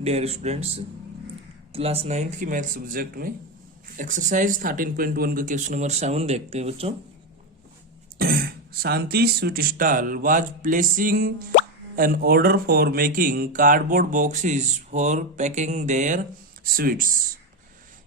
Dear students, class 9th की math subject में exercise 13.1 का क्वेश्चन नंबर 7 देखते हैं बच्चों। Shanti sweet stall was placing an order for making cardboard boxes for packing their sweets.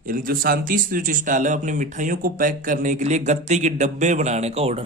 यानी जो शांति स्वीट स्टॉल है अपनी मिठाइयों को पैक करने के लिए गत्ते के डब्बे बनाने का ऑर्डर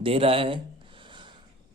दे रहा है।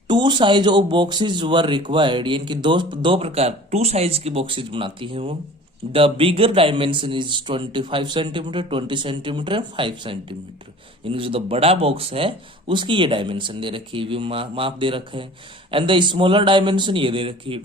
Two size of boxes were required, यानी कि दो प्रकार टू साइज की बॉक्सेज बनाती है वो। The bigger dimension is 25 centimetre, 20 centimetre, 5 centimetre. यानी जो बड़ा बॉक्स है उसकी ये डायमेंशन दे रखी है, माप दे रखा है। एंड द स्मॉलर डायमेंशन ये दे रखी है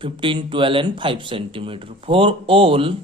15, 12 and 5 centimetre. For all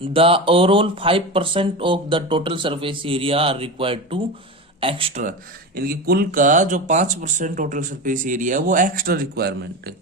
the overall 5% of the total surface area are required to extra. इनकी कुल का जो 5% टोटल सरफेस एरिया है वो एक्स्ट्रा रिक्वायरमेंट है।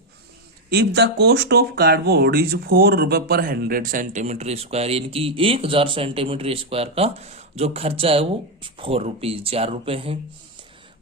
If the cost of cardboard is 4 रुपए पर 100 सेंटीमीटर स्क्वायर, यानी कि 1000 सेंटीमीटर स्क्वायर का जो खर्चा है वो 4 रुपीज 4 रुपए है।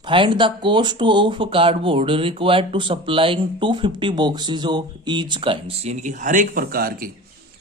Find the cost of cardboard required to supplying 250 boxes of each kind, यानी कि हर एक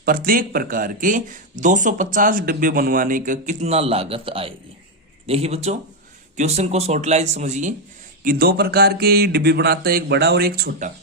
प्रत्येक प्रकार के 250 डिब्बे बनवाने का कितना लागत आएगी। देखिए बच्चों, क्वेश्चन को शॉर्टलाइज समझिए कि दो प्रकार के डिब्बे बनाता है, एक बड़ा और एक छोटा।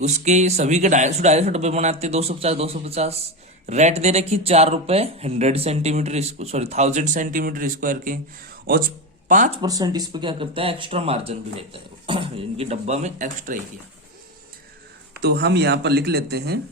उसके सभी के 250 डब्बे बनाते हैं, 250। रेट दे रखी 4 रुपए 100 सेंटीमीटर 1000 सेंटीमीटर स्क्वायर के। और 5% इस पे क्या करता है, एक्स्ट्रा मार्जिन भी देता है इनके डब्बा में एक्स्ट्रा एरिया। तो हम यहां पर लिख लेते हैं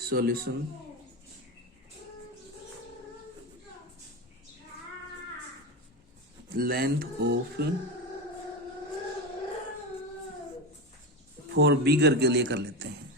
solution. Length of for bigger के लिए कर लेते हैं।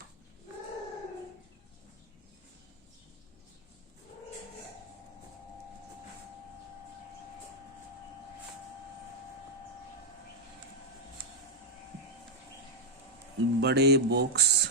बड़े बॉक्स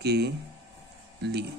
के लिए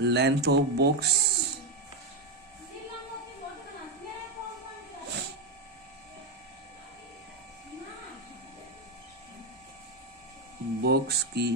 लेंथ ऑफ बॉक्स की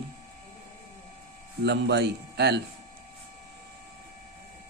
लंबाई L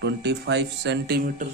25 centimetre,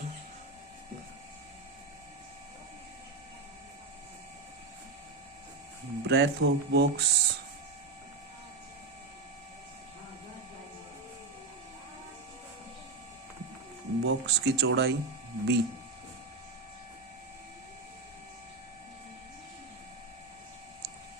breadth of box की चौड़ाई B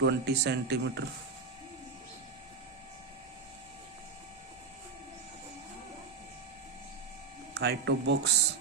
20 centimetre, height of box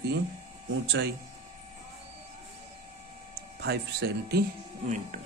की ऊंचाई 5 सेंटीमीटर।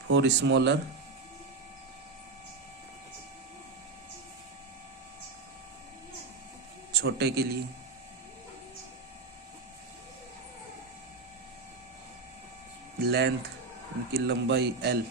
फॉर स्मॉलर छोटे के लिए लेंथ इनकी लंबाई L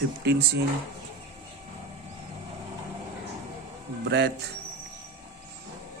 15 cm, ब्रेथ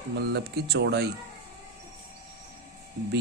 मतलब की चौड़ाई B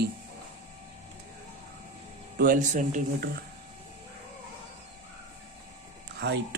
12 सेंटीमीटर, हाइट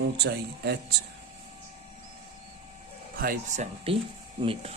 ऊंचाई H 5 centimetre.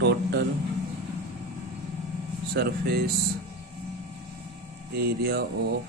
Total surface area of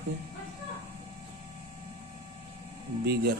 bigger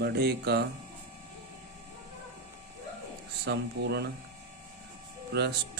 बड़े का संपूर्ण पृष्ठ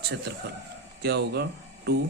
क्षेत्रफल क्या होगा, 2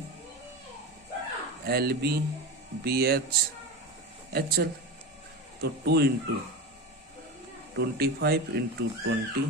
LB BH HL। तो 2 इंटू 25 इंटू 20,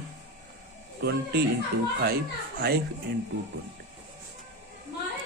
20 इंटू 5, 5 इंटू 20,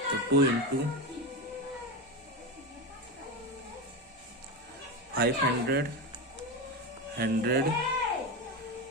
तो 2 into 500, 100,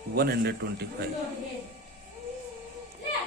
125,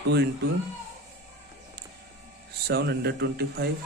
2 into 725,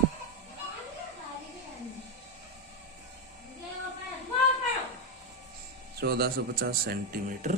1450 centimetre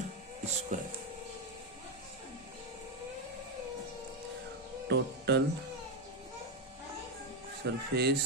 square. Total surface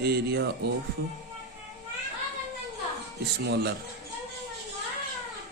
area of smaller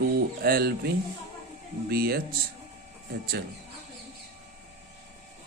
2LB BHHL,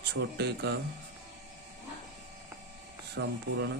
छोटे का संपूर्ण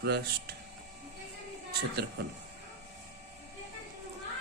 पृष्ठ क्षेत्रफल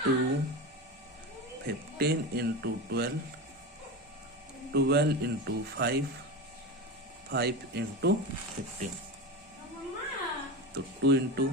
215 into 12, 12 into 5, 5 into 15, तो 2 into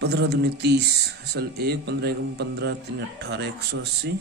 15 दूनी 30, असल 1, 15 एकम 15, 3 18, 180,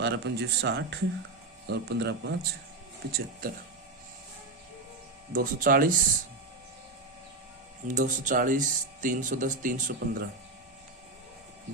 12 पंजे 60 और 15 5 75, 240, 240, 310, 315,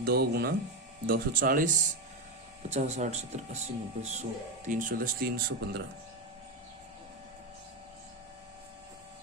2 गुना 240, 50, 60, 70, 80, 90, 100, 310, 315,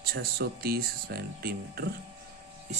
630 centimetre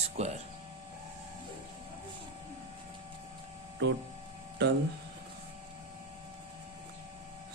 square. Total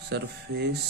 surface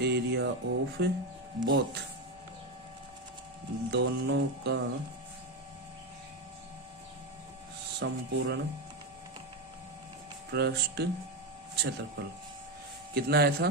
area of both, दोनों का संपूर्ण पृष्ठ क्षेत्रफल कितना आया था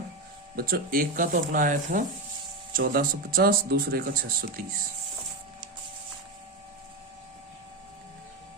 बच्चों? एक का तो अपना आया था 1450, दूसरे का 630।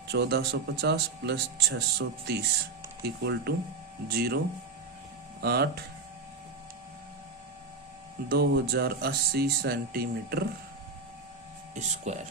1450 plus 630 equal to 0, 8, 2080 centimetre square.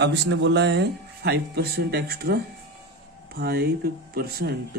अब इसने बोला है 5% एक्स्ट्रा, 5%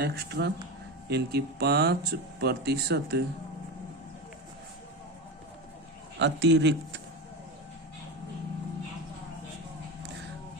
एक्स्ट्रा इनकी 5% अतिरिक्त।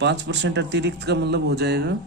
5% अतिरिक्त का मतलब हो जाएगा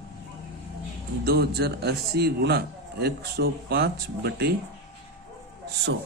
2080 गुणा 105/100।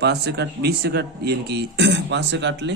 5 से काट 20 से काट, यानी कि 5 से काट ले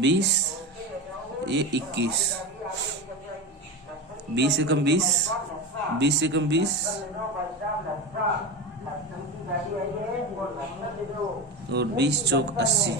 20, ये 21, 20 से कम 20, 20 से कम 20 और 20 चौक 80,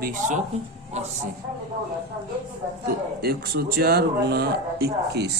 20 चौक 80, तो 104 गुना 21,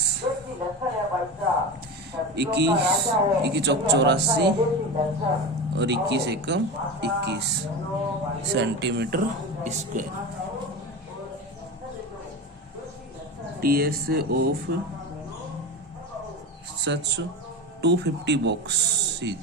21 चौक 84 और 21 एकम 21 centimetre square. TSA of such 250 boxes,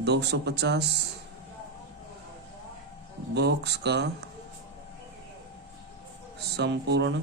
250 box का संपूर्ण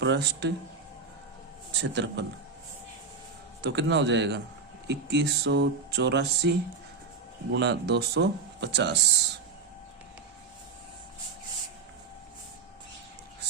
पृष्ठ क्षेत्रफल तो कितना हो जाएगा? 2184 गुणा 250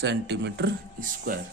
सेंटीमीटर स्क्वायर।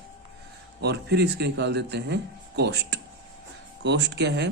और फिर इसके निकाल देते हैं कॉस्ट। कॉस्ट क्या है?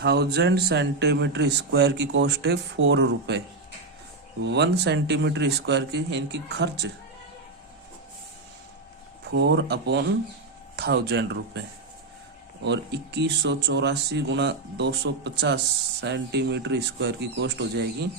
1000 सेंटीमीटर स्क्वायर की कॉस्ट है 4 रुपए। 1 सेंटीमीटर स्क्वायर की इनकी खर्च 4/1000 रुपये। और 2184 गुणा 250 सेंटीमीटर स्क्वायर की कॉस्ट हो जाएगी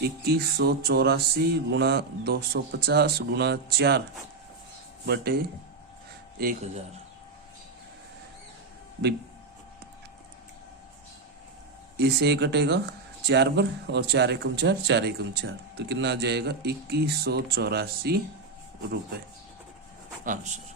2184 गुणा 250 गुणा 4/1000। इसे कटेगा 4 बार और 4 एकम 4, 4 एकम 4, तो कितना आ जाएगा? 2184 रुपये आंसर।